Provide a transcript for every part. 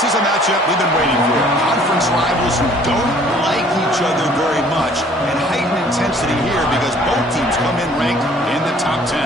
This is a matchup we've been waiting for. Conference rivals who don't like each other very much, and heightened intensity here because both teams come in ranked in the top 10.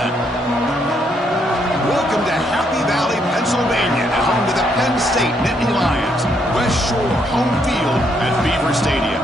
Welcome to Happy Valley, Pennsylvania, home to the Penn State Nittany Lions. West Shore home field at Beaver Stadium.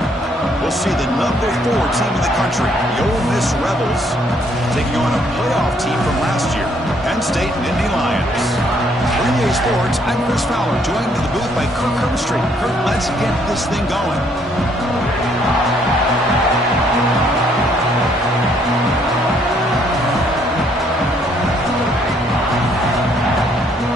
We'll see the number 4 team in the country, the Ole Miss Rebels, taking on a playoff team from last year, Penn State Nittany Lions. For EA Sports, I'm Chris Fowler, joined in the booth by Kirk Herbstreit. Kirk, let's get this thing going.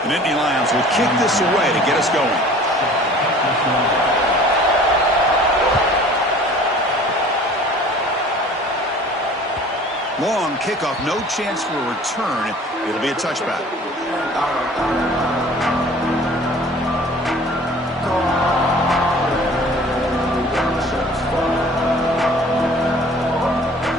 The Nittany Lions will kick this away to get us going. Long kickoff, no chance for a return. It'll be a touchback.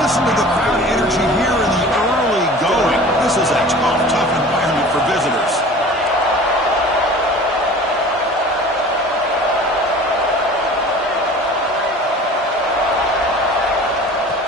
Listen to the crowd energy here in the early going. This is a tough environment for visitors.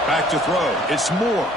Back to throw. It's Moore.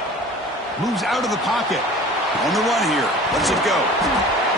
Moves out of the pocket. On the run here. Lets it go.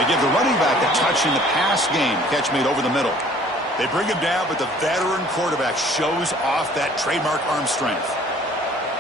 They give the running back a touch in the pass game. Catch made over the middle. They bring him down, but the veteran quarterback shows off that trademark arm strength.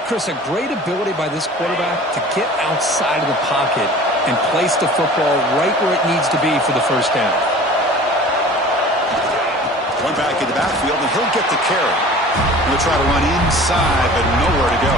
Chris, a great ability by this quarterback to get outside of the pocket and place the football right where it needs to be for the first down. One back in the backfield, and he'll get the carry. He'll try to run inside, but nowhere to go.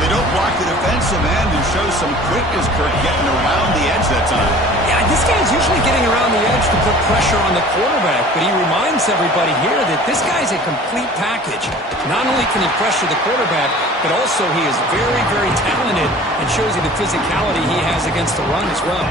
They don't block the defensive end and show some quickness, Kirk, getting around the edge that time. Yeah, this guy's usually getting around the edge to put pressure on the quarterback, but he reminds everybody here that this guy's a complete package. Not only can he pressure the quarterback, but also he is very, very talented and shows you the physicality he has against the run as well.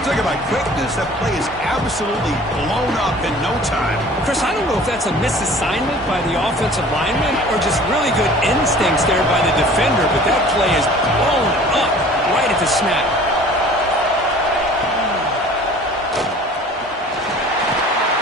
Talk about quickness. That play is absolutely blown up in no time. Chris, I don't know if that's a misassignment by the offensive lineman or just really good instincts there by the defender, but that play is blown up right at the snap.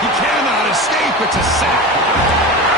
He cannot escape. It's a sack.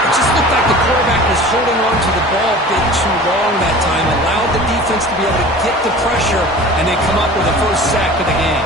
It just looked like the quarterback was holding on to the ball a bit too long that time, allowed the defense to be able to get the pressure, and they come up with the first sack of the game.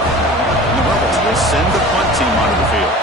The Rebels will send the punt team onto the field.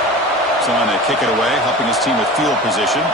Trying to kick it away, helping his team with field position.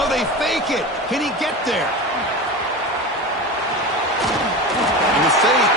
Oh, they fake it. Can he get there? And the fake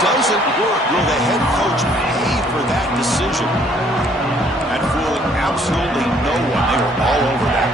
doesn't work. Will the head coach pay for that decision? That fooled absolutely no one. They were all over that.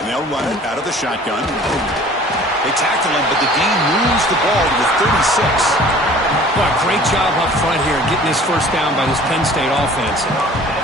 And they'll run it out of the shotgun. They tackle him, but the Dean moves the ball to the 36. Well, great job up front here getting this first down by this Penn State offense.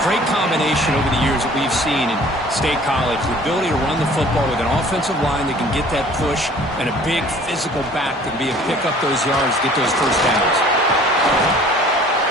Great combination over the years that we've seen in State College. The ability to run the football with an offensive line that can get that push and a big physical back that can be able to pick up those yards, get those first downs.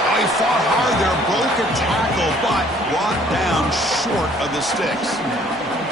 Oh, he fought hard there, broke a tackle, but brought down short of the sticks.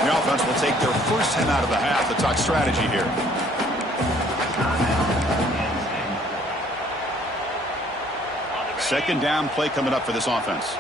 The offense will take their first 10 out of the half to talk strategy here. Second down play coming up for this offense.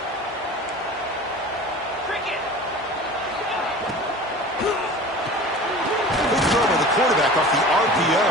Good throw by the quarterback off the RPO.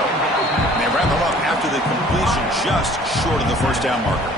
And they wrap him up after the completion just short of the first down marker.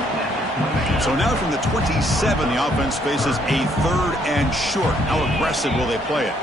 So now from the 27, the offense faces a third and short. How aggressive will they play it?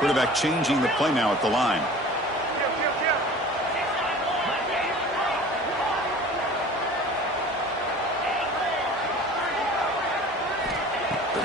Quarterback changing the play now at the line.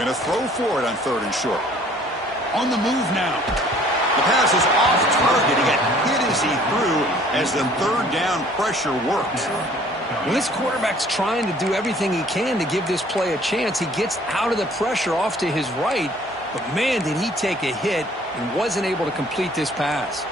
going to throw for it on 3rd and short. On the move now. The pass is off target. He got hit as he threw as the 3rd down pressure worked. When this quarterback's trying to do everything he can to give this play a chance, he gets out of the pressure off to his right. But, man, did he take a hit and wasn't able to complete this pass.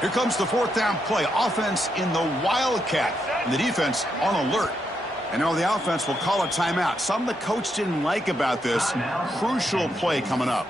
Here comes the 4th down play. Offense in the Wildcat. And the defense on alert. And now the offense will call a timeout. Something the coach didn't like about this. Crucial play coming up.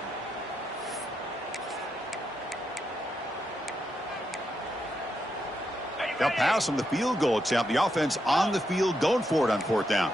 They'll pass on the field goal attempt. The offense on the field going for it on 4th down.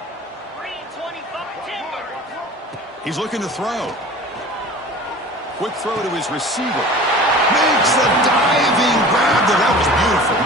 He's looking to throw. Quick throw to his receiver. Makes the diving grab. That was beautiful.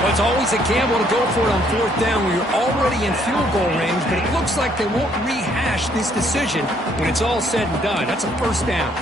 Well, it's always a gamble to go for it on 4th down when you're already in field goal range, but it looks like they won't rehash this decision when it's all said and done. That's a 1st down.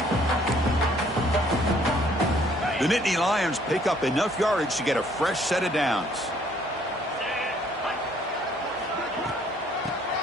The Nittany Lions pick up enough yardage to get a fresh set of downs.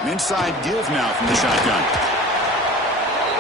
An inside give now from the shotgun.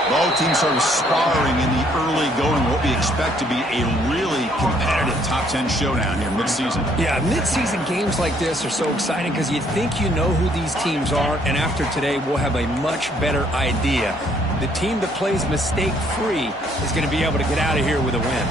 Both teams sort of sparring in the early going, what we expect to be a really competitive top 10 showdown here mid-season. Yeah, mid-season games like this are so exciting because you think you know who these teams are, and after today we'll have a much better idea. The team that plays mistake-free is going to be able to get out of here with a win.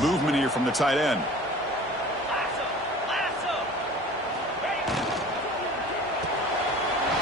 Movement here from the tight end.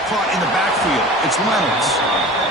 Caught in the backfield. It's Reynolds.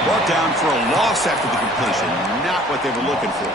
Brought down for a loss after the completion. Not what they were looking for.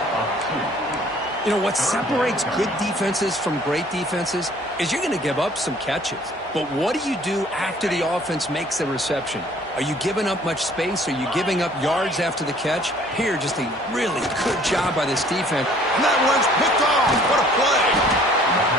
You know, what separates good defenses from great defenses is you're going to give up some catches. But what do you do after the offense makes the reception? Are you giving up much space? Are you giving up yards after the catch? Here, just a really good job by this defense. And that one's picked off. What a play.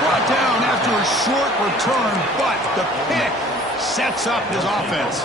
Brought down after a short return, but the pick sets up his offense.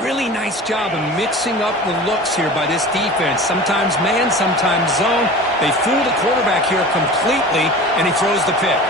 Really nice job of mixing up the looks here by this defense. Sometimes man, sometimes zone. They fool the quarterback here completely, and he throws the pick.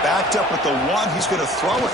Backed up with the one, he's going to throw it.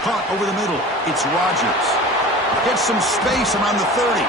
Caught over the middle. It's Rodgers. Gets some space around the 30.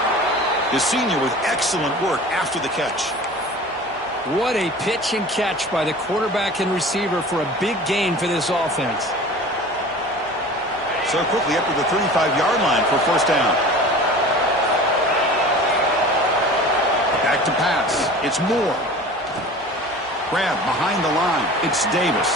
The senior with excellent work after the catch. What a pitch and catch by the quarterback and receiver for a big gain for this offense. So quickly up to the 35-yard line for 1st down. Back to pass. It's Moore. Grab behind the line. It's Davis.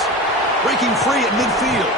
Breaking free at midfield.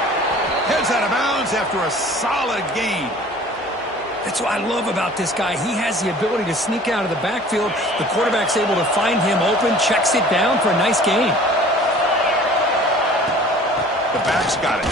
Heads out of bounds after a solid gain. That's what I love about this guy. He has the ability to sneak out of the backfield. The quarterback's able to find him open, checks it down for a nice gain. The back's got it.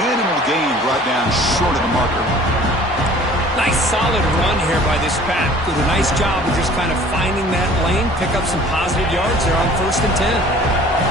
Minimal gain brought down short of the marker. Nice solid run here by this back. Did a nice job of just kind of finding that lane, pick up some positive yards there on 1st and 10.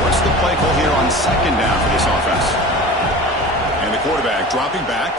What's the play call here on 2nd down for this offense? And the quarterback dropping back.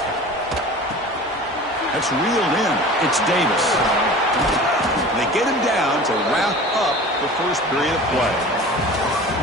That's reeled in. It's Davis. They get him down to wrap up the first period of play.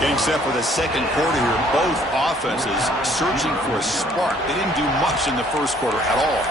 Getting set for the second quarter here. Both offenses searching for a spark. They didn't do much in the first quarter at all.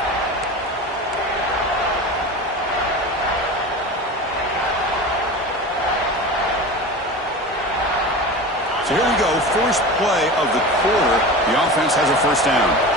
So here we go. First play of the quarter. The offense has a 1st down.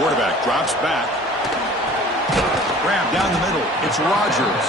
Quarterback drops back. Grab down the middle. It's Rodgers.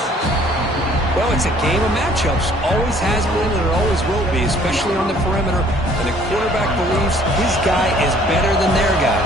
Well, it's a game of matchups. Always has been and it always will be, especially on the perimeter. And the quarterback believes his guy is better than their guy.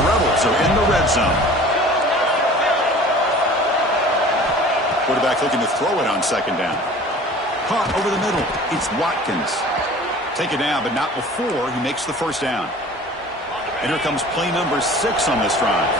The Rebels are in the red zone. Quarterback looking to throw it on 2nd down. Caught over the middle. It's Watkins. Take it down, but not before he makes the 1st down. And here comes play number 6 on this drive.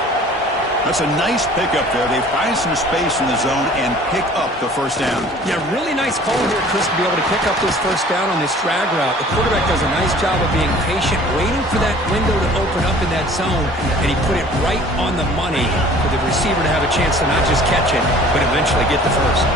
That's a nice pickup there. They find some space in the zone and pick up the first down. Yeah, really nice call here, Chris, to be able to pick up this first down on this drag route. The quarterback does a nice job of being patient, waiting for that window to open up in that zone, and he put it right on the money for the receiver to have a chance to not just catch it, but eventually get the first.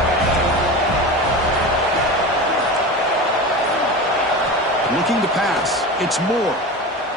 Looking to pass. It's Moore.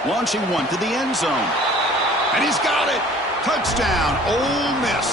Launching one to the end zone. And he's got it. Touchdown, Ole Miss.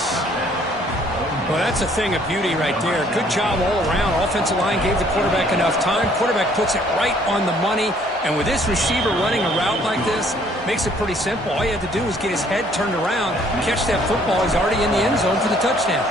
Well, that's a thing of beauty right there. Good job all around. Offensive line gave the quarterback enough time. Quarterback puts it right on the money. And with this receiver running a route like this, makes it pretty simple. All you have to do is get his head turned around, catch that football. He's already in the end zone for the touchdown.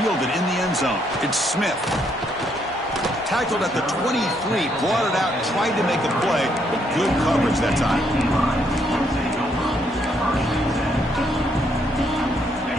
Fielded in the end zone. It's Smith. Tackled at the 23, brought it out, tried to make a play, but good coverage that time.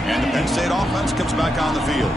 And the Penn State offense comes back on the field.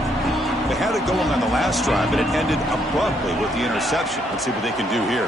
They had it going on the last drive, but it ended abruptly with the interception. Let's see what they can do here.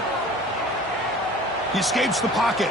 He escapes the pocket,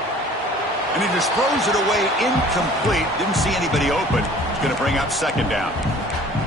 and he just throws it away incomplete. Didn't see anybody open. He's going to bring up second down.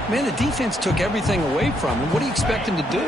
Man, the defense took everything away from him. What do you expect him to do?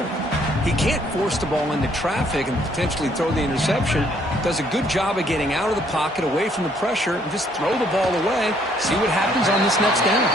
He can't force the ball into traffic and potentially throw the interception. Does a good job of getting out of the pocket, away from the pressure, and just throw the ball away. See what happens on this next down.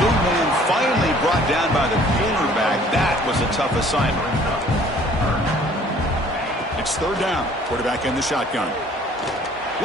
Big man finally brought down by the cornerback. That was a tough assignment. It's third down. Quarterback in the shotgun.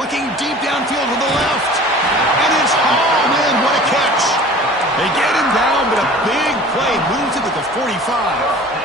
Looking deep downfield to the left. And it's hauled in. What a catch. They get him down, but a big play moves it to the 45.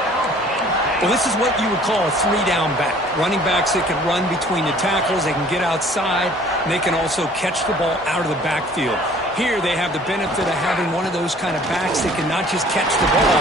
Well, this is what you would call a three-down back. Running backs that can run between the tackles, they can get outside, and they can also catch the ball out of the backfield. Here, they have the benefit of having one of those kind of backs that can not just catch the ball.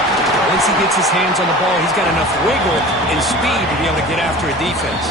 Once he gets his hands on the ball, he's got enough wiggle and speed to be able to get after a defense.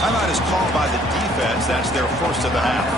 Timeout is called by the defense. That's their first of the half.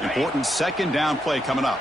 Important second down play coming up.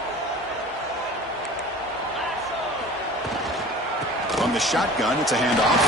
From the shotgun, it's a handoff.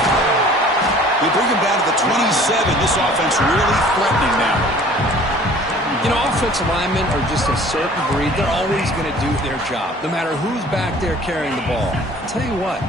They bring him down to the 27. This offense really threatening now. You know, offensive linemen are just a certain breed. They're always going to do their job, no matter who's back there carrying the ball. I'll tell you what,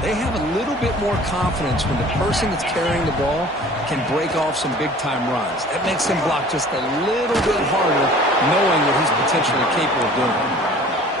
they have a little bit more confidence when the person that's carrying the ball can break off some big-time runs. That makes him block just a little bit harder, knowing what he's potentially capable of doing.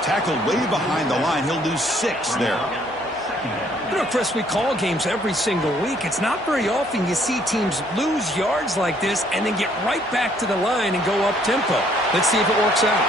Tackled way behind the line. He'll lose 6 there. You know, Chris, we call games every single week. It's not very often you see teams lose yards like this and then get right back to the line and go up tempo. Let's see if it works out.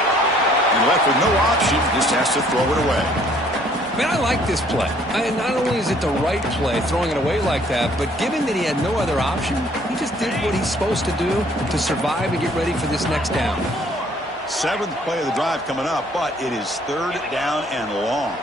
And left with no option, just has to throw it away. Man, I like this play. Not only is it the right play, throwing it away like that, but given that he had no other option, he just did what he's supposed to do to survive and get ready for this next down. 7th play of the drive coming up, but it is third down and long.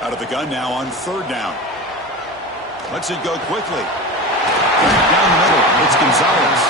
Out of the gun now on third down. Lets it go quickly. Right down the middle, it's Gonzalez.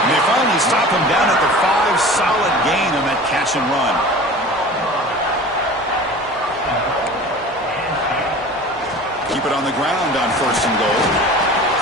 And they finally stop him down at the 5. Solid gain on that catch and run. Keep it on the ground on first and goal.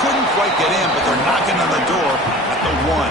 Couldn't quite get in, but they're knocking on the door at the 1.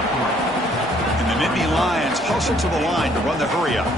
And the Nittany Lions hustle to the line to run the hurry-up.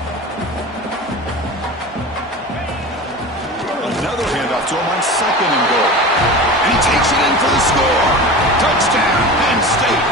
Another handoff to him on second and goal. And he takes it in for the score. Touchdown, Penn State.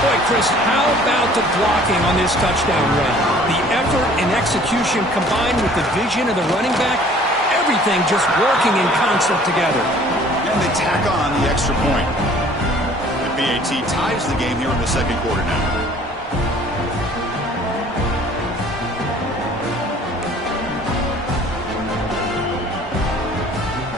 Boy, Chris, how about the blocking on this touchdown run? The effort and execution combined with the vision of the running back, everything just working in concert together. And they tack on the extra point. The BAT ties the game here in the second quarter now.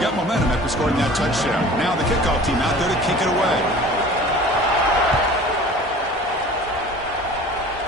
Got momentum after scoring that touchdown. Now the kickoff team out there to kick it away.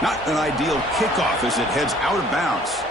Not an ideal kickoff as it heads out of bounds.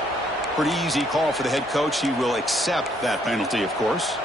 Pretty easy call for the head coach. He will accept that penalty, of course.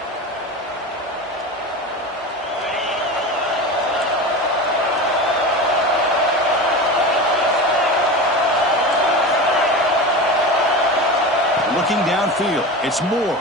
Looking downfield, it's Moore.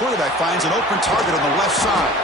Quarterback finds an open target on the left side.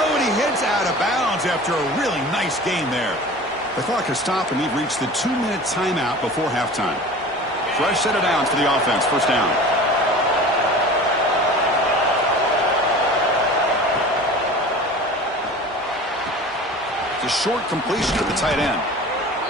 Oh, and he hits out of bounds after a really nice gain there. The clock has stopped, and we've reached the 2-minute timeout before halftime. Fresh set of downs for the offense. First down. It's a short completion to the tight end.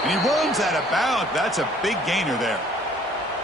And he runs out of bounds. That's a big gainer there.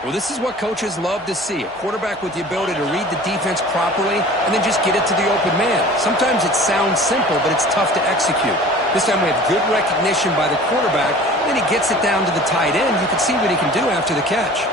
Well, this is what coaches love to see. A quarterback with the ability to read the defense properly and then just get it to the open man. Sometimes it sounds simple, but it's tough to execute. This time we have good recognition by the quarterback. Then he gets it down to the tight end. You can see what he can do after the catch.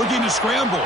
Looking to scramble.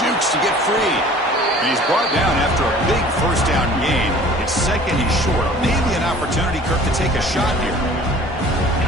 Jukes to get free. And he's brought down after a big first down gain. It's second and short. Maybe an opportunity, Kirk, to take a shot here.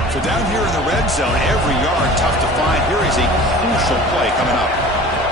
So down here in the red zone, every yard tough to find. Here is a crucial play coming up.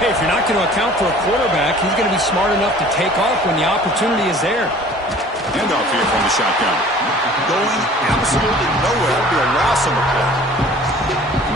Hey, if you're not going to account for a quarterback, he's going to be smart enough to take off when the opportunity is there. Handoff here from the shotgun. Going absolutely nowhere. It'll be a loss on the play.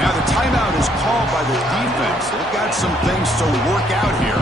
Now the timeout is called by the defense. They've got some things to work out here.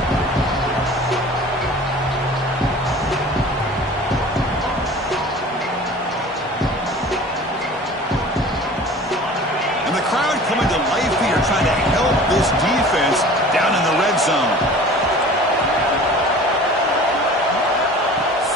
Coming to life here, trying to help this defense down in the red zone.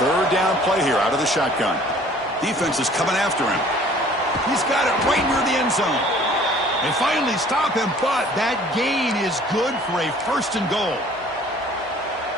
Third down play here out of the shotgun. Defense is coming after him. He's got it right near the end zone. They finally stop him, but that gain is good for a first and goal.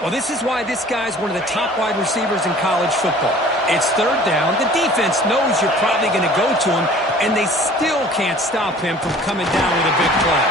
Well, this is why this guy's one of the top wide receivers in college football. It's third down. The defense knows you're probably going to go to him, and they still can't stop him from coming down with a big play.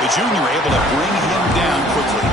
The junior able to bring him down quickly.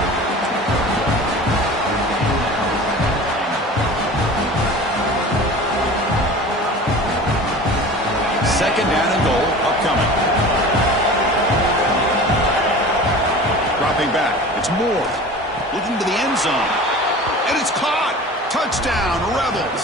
Second down and goal upcoming. Dropping back. It's Moore. Looking to the end zone. And it's caught. Touchdown, Rebels.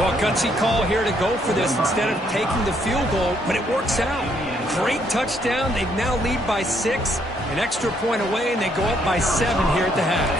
Well, gutsy call here to go for this instead of taking the field goal, but it works out. Great touchdown. They now lead by 6. An extra point away, and they go up by 7 here at the half.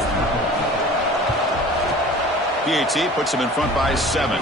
PAT puts them in front by 7.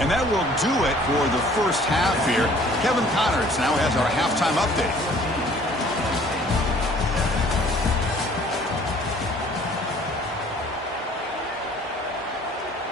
And that will do it for the first half here. Kevin Connors now has our halftime update.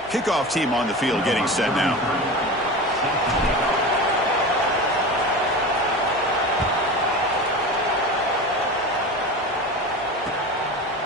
Kickoff team on the field getting set now.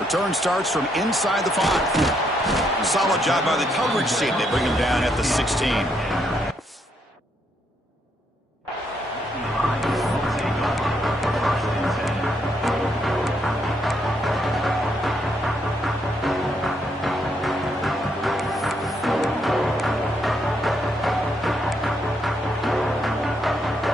Return starts from inside the 5. Solid job by the coverage team. They bring him down at the 16.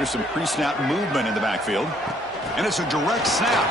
There's some pre-snap movement in the backfield. And it's a direct snap.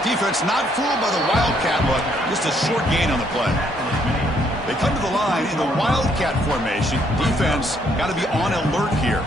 Defense not fooled by the Wildcat look. Just a short gain on the play. They come to the line in the Wildcat formation. Defense got to be on alert here.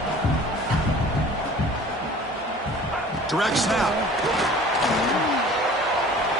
Direct snap.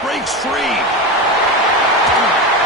Breaks free.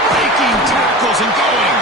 Breaking tackles and going.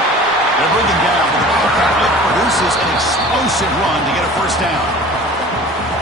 They're bringing down. The Wildcat look produces an explosive run to get a first down.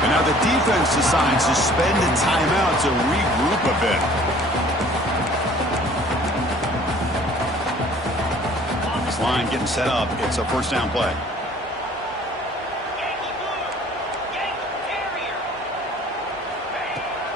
And now the defense decides to spend a timeout to regroup a bit. This line getting set up. It's a first down play.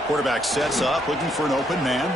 Quarterback sets up, looking for an open man.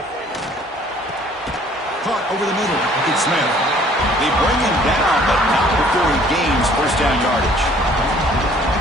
Caught over the middle. It's Smith. They bring him down, but not before he gains first down yardage.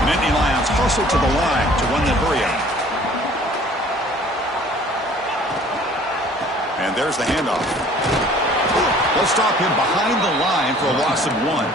The Nittany Lions hustle to the line to run the hurry-up. And there's the handoff. They'll stop him behind the line for a loss of 1.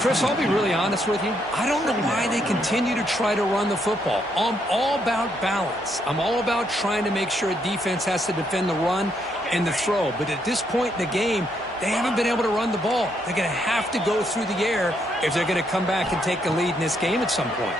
Chris, I'll be really honest with you. I don't know why they continue to try to run the football. I'm all about balance. I'm all about trying to make sure a defense has to defend the run and the throw. But at this point in the game, they haven't been able to run the ball. They're going to have to go through the air if they're going to come back and take the lead in this game at some point.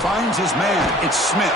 Finds his man. It's Smith.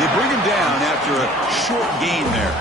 They bring him down after a short gain there.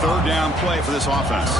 Third down play for this offense.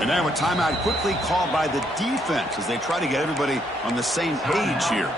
And now a timeout quickly called by the defense as they try to get everybody on the same page here.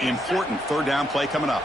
Important third down play coming up.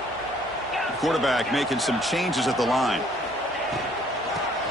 Quarterback making some changes at the line.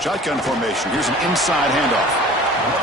Shotgun formation. Here's an inside handoff.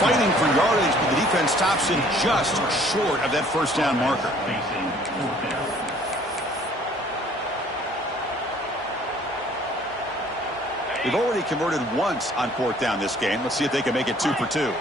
Fighting for yardage, but the defense stops him just short of that first down marker. They've already converted once on fourth down this game. Let's see if they can make it 2 for 2.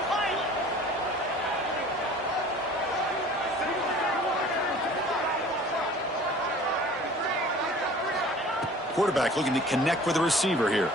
Quarterback looking to connect with the receiver here.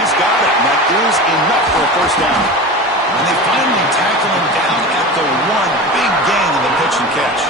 He's got it, and that is enough for a first down. And they finally tackle him down at the one. Big gain on the pitch and catch.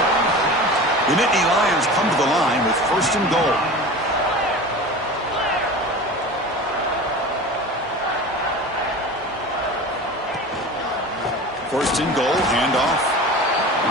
The Nittany Lions come to the line with first and goal. First and goal, handoff.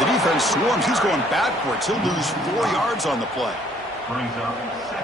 The defense swarms. He's going backwards. He'll lose 4 yards on the play.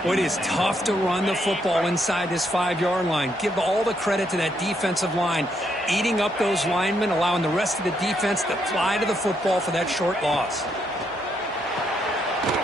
Well, it is tough to run the football inside this 5-yard line. Give all the credit to that defensive line, eating up those linemen, allowing the rest of the defense to fly to the football for that short loss.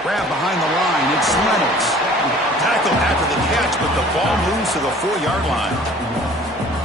Grab behind the line. It's Reynolds. Tackle after the catch, but the ball moves to the 4-yard line.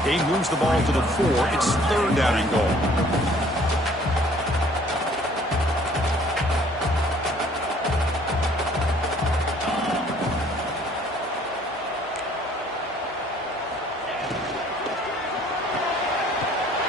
He moves the ball to the 4. It's third down and goal.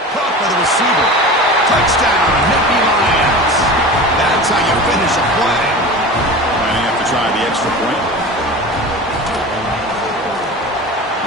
Caught by the receiver. Touchdown, Nittany Lions. That's how you finish a play. Might have to try the extra point.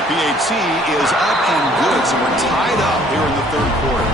PAT is up and good, so we're tied up here in the third quarter.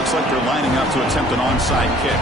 Looks like they're lining up to attempt an onside kick.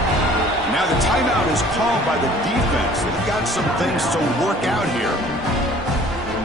Now the timeout is called by the defense. They've got some things to work out here.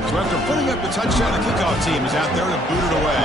So after putting up the touchdown, the kickoff team is out there to boot it away.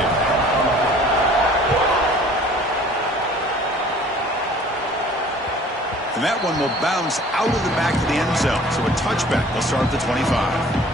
And that one will bounce out of the back of the end zone. So a touchback. They'll start at the 25.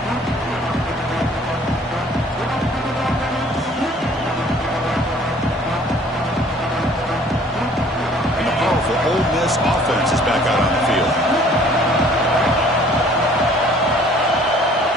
The Ole Miss offense is back out on the field.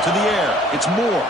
To the air, it's Moore.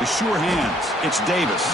The sure hands, it's Davis.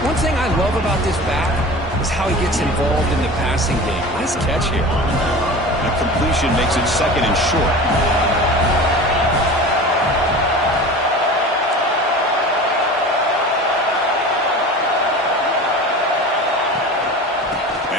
One thing I love about this back is how he gets involved in the passing game. Nice catch here. That completion makes it second and short.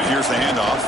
Here's the handoff.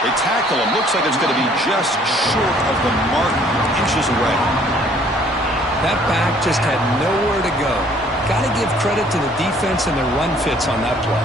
They tackle him. Looks like it's going to be just short of the mark, inches away. That back just had nowhere to go. Got to give credit to the defense and their run fits on that play.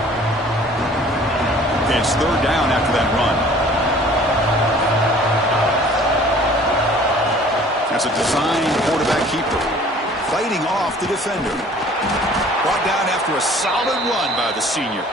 Okay, it's third down after that run. That's a designed quarterback keeper. Fighting off the defender. Brought down after a solid run by the senior.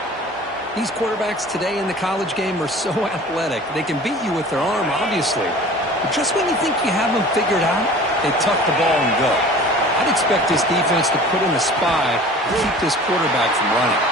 These quarterbacks today in the college game are so athletic. They can beat you with their arm, obviously. But just when you think you have them figured out, they tuck the ball and go. I'd expect this defense to put in a spy to keep this quarterback from running.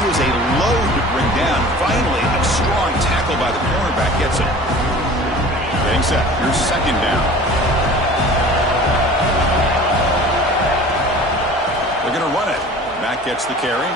He is a load to bring down. Finally, a strong tackle by the cornerback gets him. Getting set. Here's second down. They're going to run it. Mack gets the carry.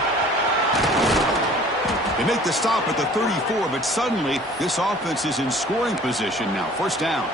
They make the stop at the 34, but suddenly this offense is in scoring position now. First down.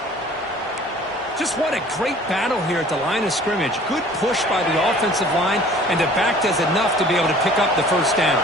Just what a great battle here at the line of scrimmage. Good push by the offensive line, and the back does enough to be able to pick up the first down.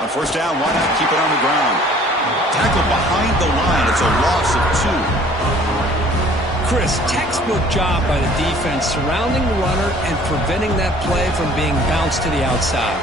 On first down, why not keep it on the ground? Tackled behind the line. It's a loss of 2. Chris, textbook job by the defense surrounding the runner and preventing that play from being bounced to the outside.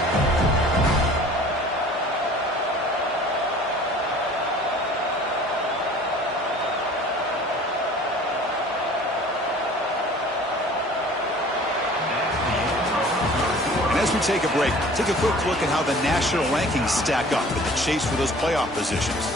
As we take a break, take a quick look at how the national rankings stack up in the chase for those playoff positions.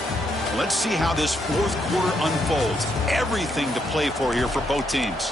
Let's see how this fourth quarter unfolds. Everything to play for here for both teams.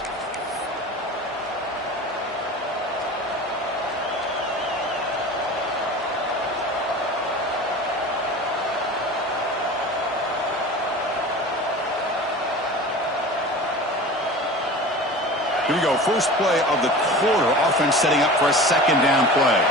Here we go. First play of the quarter. Offense setting up for a second down play.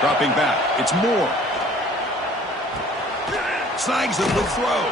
Dropping back. It's Moore. Snags the good throw.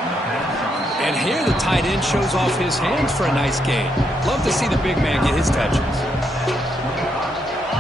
And here the tight end shows off his hands for a nice gain. Love to see the big man get his touches.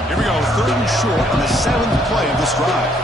Here we go, 3rd and short on the 7th play of this drive.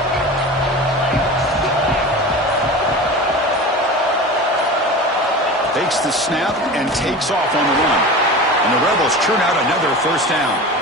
Takes the snap and takes off on the run. And the Rebels churn out another first down.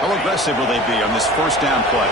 How aggressive will they be on this first down play?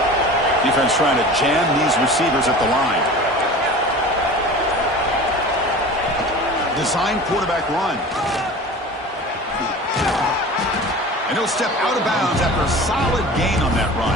Defense trying to jam these receivers at the line. Design quarterback run. And he'll step out of bounds after a solid gain on that run.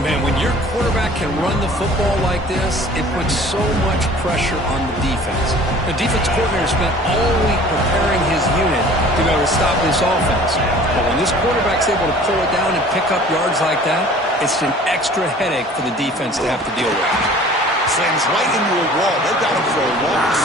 Man, when your quarterback can run the football like this, it puts so much pressure on the defense. The defense coordinator spent all week preparing his unit to be able to stop this offense. But when this quarterback's able to pull it down and pick up yards like that, it's an extra headache for the defense to have to deal with. Slams right into a wall. They got him for a loss.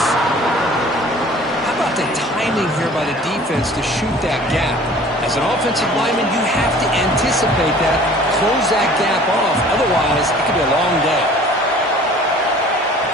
How about the timing here by the defense to shoot that gap? As an offensive lineman, you have to anticipate that, close that gap off. Otherwise, it could be a long day.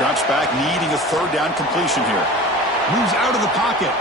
Drops back, needing a 3rd down completion here. Moves out of the pocket.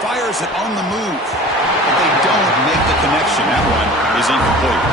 Fires it on the move. But they don't make the connection. That one is incomplete.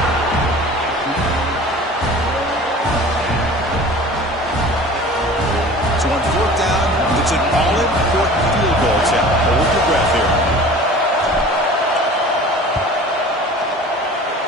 So on 4th down, it's an all-important field goal attempt. Hold your breath here.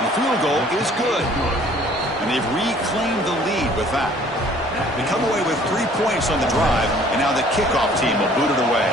The field goal is good. And they've reclaimed the lead with that. They come away with 3 points on the drive, and now the kickoff team will boot it away.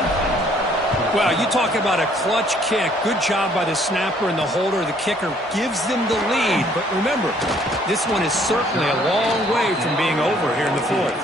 Well, you talk about a clutch kick. Good job by the snapper and the holder. The kicker gives them the lead. But remember, this one is certainly a long way from being over here in the 4th.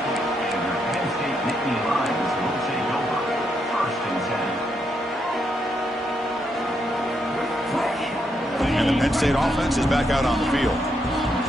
And the Penn State offense is back out on the field.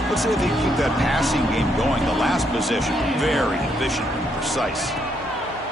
Let's say they keep that passing game going. The last possession, very efficient and precise.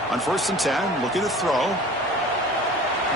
On 1st and 10, looking to throw.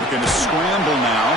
Looking to scramble now.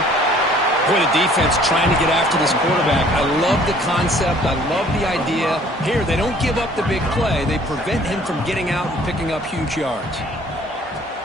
Boy, the defense trying to get after this quarterback. I love the concept. I love the idea. Here, they don't give up the big play. They prevent him from getting out and picking up huge yards.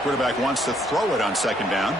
Quarterback wants to throw it on 2nd down.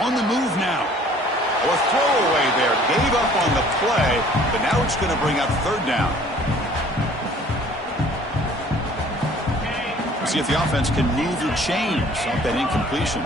On the move now. A throwaway there. Gave up on the play, but now it's going to bring up 3rd down. We'll see if the offense can move the chains off that incompletion.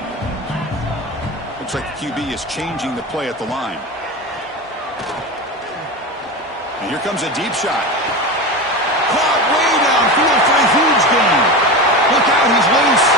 Looks like the QB is changing the play at the line. And here comes a deep shot. Caught way downfield for a huge gain. Look out, he's loose.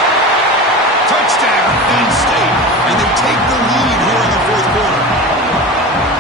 Touchdown, Penn State. And they take the lead here in the 4th quarter.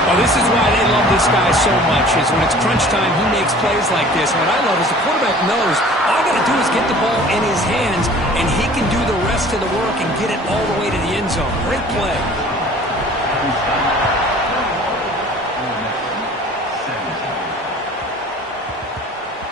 Well, this is why they love this guy so much, is when it's crunch time, he makes plays like this. And what I love is the quarterback knows all I got to do is get the ball in his hands, and he can do the rest of the work and get it all the way to the end zone. Great play.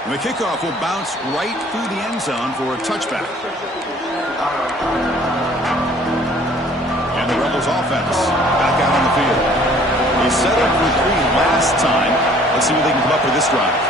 And the kickoff will bounce right through the end zone for a touchback. And the Rebels offense back out on the field. They settled for 3 last time. Let's see what they can come up with this drive.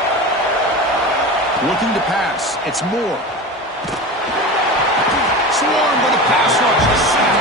Looking to pass. It's Moore. Swarmed with a pass rush. The sack.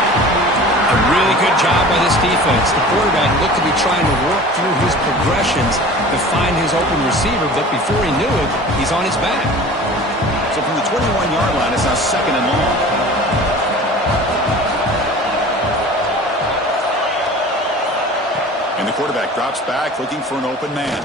A really good job by this defense. The quarterback looked to be trying to work through his progressions to find his open receiver, but before he knew it, he's on his back. So from the 21-yard line, it's now 2nd and long. And the quarterback drops back looking for an open man.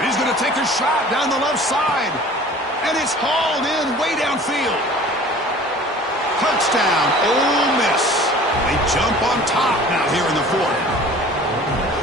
And he's going to take a shot down the left side. And it's hauled in way downfield. Touchdown, Ole Miss. They jump on top now here in the 4th.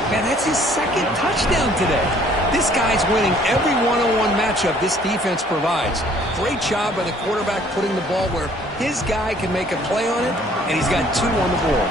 Man, that's his 2nd touchdown today. This guy's winning every one-on-one matchup this defense provides. Great job by the quarterback putting the ball where his guy can make a play on it, and he's got 2 on the board.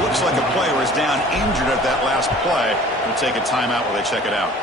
Looks like a player is down injured at that last play. We'll take a timeout while they check it out.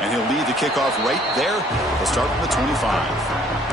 And he'll lead the kickoff right there. We'll start from the 25.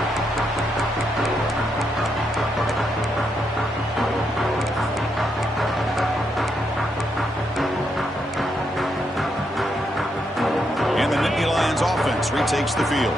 Offense retakes the field.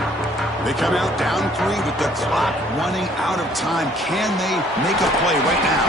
They come out down 3 with the clock running out of time. Can they make a play right now?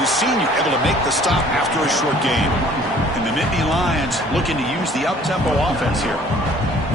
The senior able to make the stop after a short game. And the Nittany Lions looking to use the up-tempo offense here.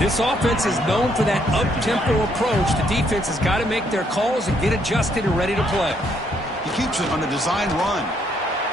This offense is known for that up-tempo approach. The defense has got to make their calls and get adjusted and ready to play. He keeps it on a design run.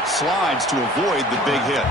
Slides to avoid the big hit.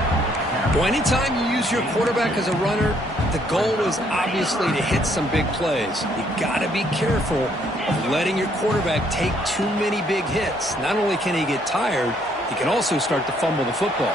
Well, anytime you use your quarterback as a runner, the goal is obviously to hit some big plays. You got to be careful of letting your quarterback take too many big hits. Not only can he get tired, he can also start to fumble the football.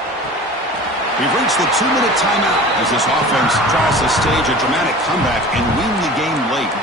We've reached the 2-minute timeout as this offense tries to stage a dramatic comeback and win the game late.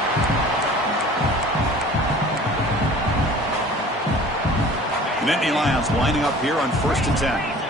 Nittany Lions lining up here on 1st and 10.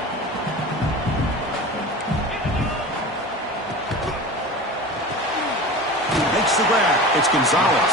Makes the grab. It's Gonzalez.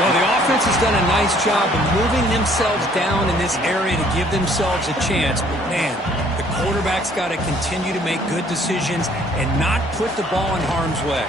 Well, the offense has done a nice job of moving themselves down in this area to give themselves a chance. But, man, the quarterback's got to continue to make good decisions and not put the ball in harm's way.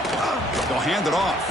They'll hand it off.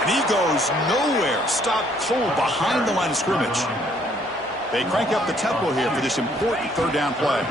And he goes nowhere. Stopped cold behind the line of scrimmage. They crank up the tempo here for this important 3rd down play.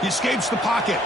He escapes the pocket.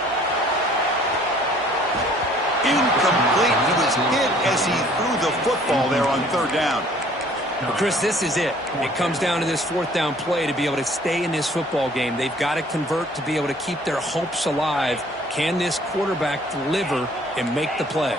Incomplete. He was hit as he threw the football there on 3rd down. Well, Chris, this is it. It comes down to this 4th down play to be able to stay in this football game. They've got to convert to be able to keep their hopes alive. Can this quarterback deliver and make the play?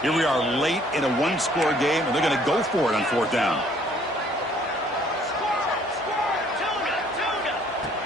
Here we are late in a 1-score game, and they're going to go for it on 4th down.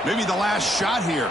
Maybe the last shot here.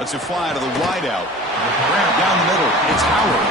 Lets it fly to the wideout. Grab down the middle. It's Howard.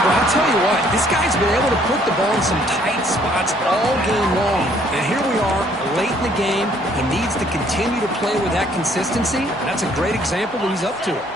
Well, I'll tell you what. This guy's been able to put the ball in some tight spots all game long. And here we are, late in the game. He needs to continue to play with that consistency. That's a great example that he's up to it.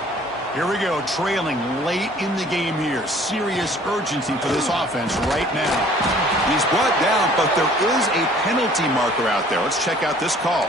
Here we go, trailing late in the game here. Serious urgency for this offense right now. He's brought down, but there is a penalty marker out there. Let's check out this call.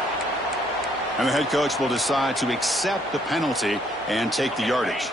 And the head coach will decide to accept the penalty and take the yardage.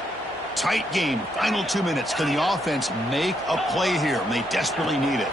Tight game, final 2 minutes. Can the offense make a play here? And they desperately need it.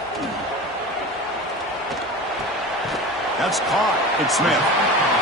That's caught. It's Smith.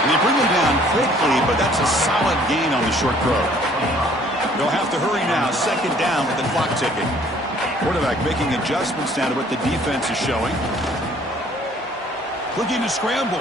And they bring him down quickly, but that's a solid gain on the short throw. They'll have to hurry now. 2nd down with the clock ticking. Quarterback making adjustments now to what the defense is showing. Looking to scramble.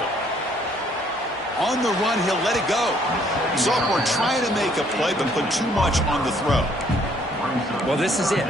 On the run, he'll let it go. Sophomore trying to make a play, but put too much on the throw. Well, this is it.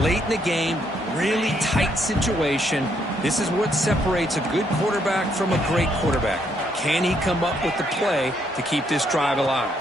Late in the game, really tight situation. This is what separates a good quarterback from a great quarterback. Can he come up with the play to keep this drive alive?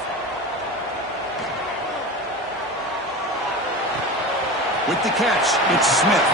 With the catch, it's Smith.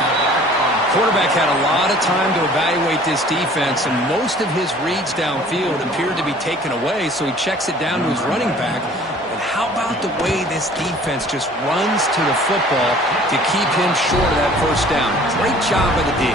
Quarterback had a lot of time to evaluate this defense, and most of his reads downfield appeared to be taken away, so he checks it down to his running back. And how about the way this defense just runs to the football to keep him short of that 1st down? Great job by the D.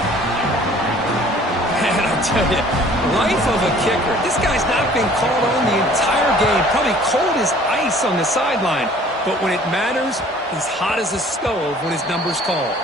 And a I tell you, life of a kicker. This guy's not been called on the entire game. Probably cold as ice on the sideline. But when it matters, he's hot as a stove when his number's called.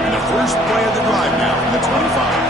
And the first play of the drive now from the 25.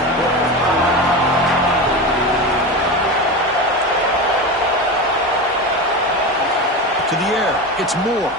To the air, it's Moore.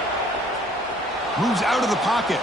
Moves out of the pocket.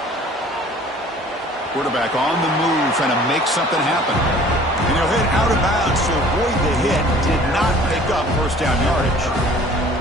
Quarterback on the move, trying to make something happen. And he'll hit out of bounds to avoid the hit. Did not pick up first down yardage.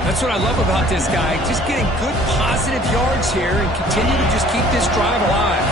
That's what I love about this guy. Just getting good positive yards here and continue to just keep this drive alive.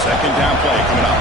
Second down play coming up.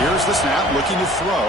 Here's the snap, looking to throw.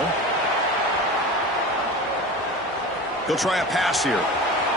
He'll try a pass here.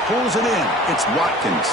Pulls it in. It's Watkins.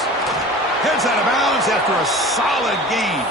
Heads out of bounds after a solid gain.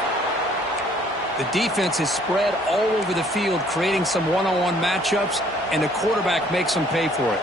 The defense is spread all over the field, creating some one-on-one matchups, and the quarterback makes them pay for it.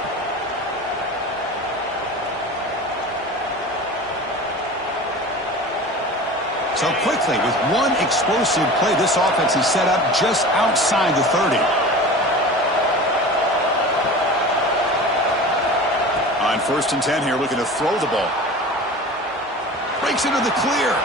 So quickly, with one explosive play, this offense is set up just outside the 30. On 1st and 10 here, looking to throw the ball. Breaks into the clear.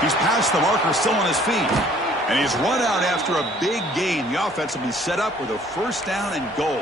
He's past the marker, still on his feet. And he's run out after a big gain. The offense will be set up with a first down and goal.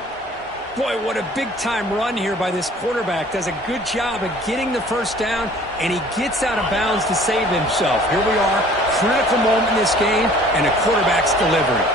Boy, what a big-time run here by this quarterback. Does a good job of getting the first down, and he gets out of bounds to save himself. Here we are, critical moment in this game, and the quarterback's delivering.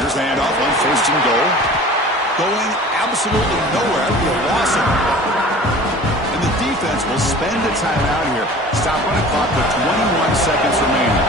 Here's the handoff on 1st and goal. Going absolutely nowhere. It'll be a loss of the ball. And the defense will spend a timeout here. Stop on the clock with 21 seconds remaining.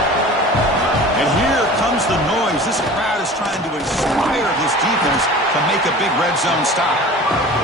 And here comes the noise. This crowd is trying to inspire this defense to make a big red zone stop.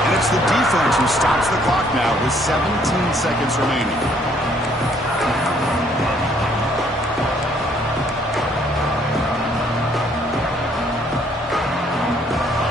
And it's the defense who stops the clock now with 17 seconds remaining.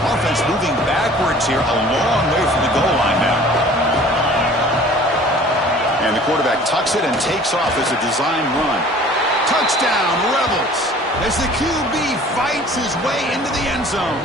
Offense moving backwards here, a long way from the goal line now. And the quarterback tucks it and takes off as a design run. Touchdown, Rebels, as the QB fights his way into the end zone.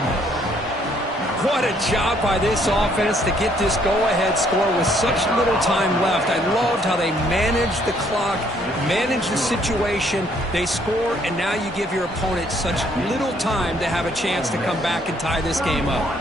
What a job by this offense to get this go-ahead score with such little time left. I loved how they managed the clock, managed the situation. They score, and now you give your opponent such little time to have a chance to come back and tie this game up.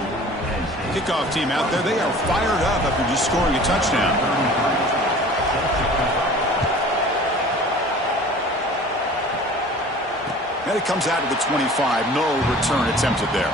Kickoff team out there, they are fired up after just scoring a touchdown. And it comes out to the 25. No return attempted there.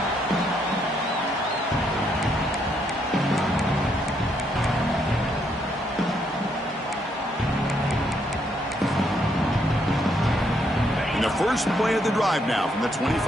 And the first play of the drive now from the 25.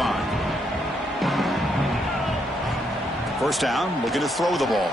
First down, looking to throw the ball.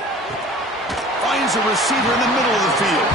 Finds a receiver in the middle of the field.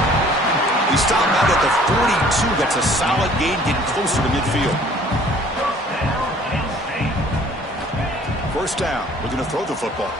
He stopped out at the 42. That's a solid gain, getting closer to midfield. First down, looking to throw the football.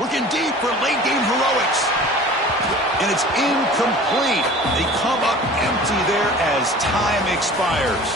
Looking deep for late game heroics. And it's incomplete. They come up empty there as time expires.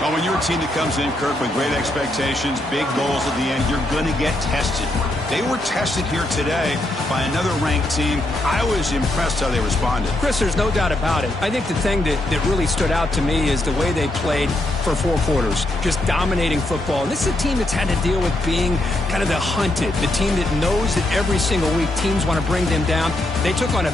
Well, when you're a team that comes in, Kirk, with great expectations, big goals at the end, you're going to get tested. They were tested here today by another ranked team. I was impressed how they responded. Chris, there's no doubt about it. I think the thing that really stood out to me is the way they played for 4 quarters, just dominating football. And this is a team that's had to deal with being kind of the hunted, the team that knows that every single week teams want to bring them down. They took on a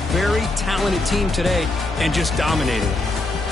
very talented team today and just dominated it.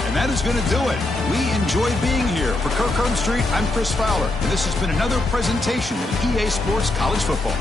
And that is going to do it. We enjoy being here. For Kirk Herbstreit, I'm Chris Fowler, and this has been another presentation of EA Sports College Football.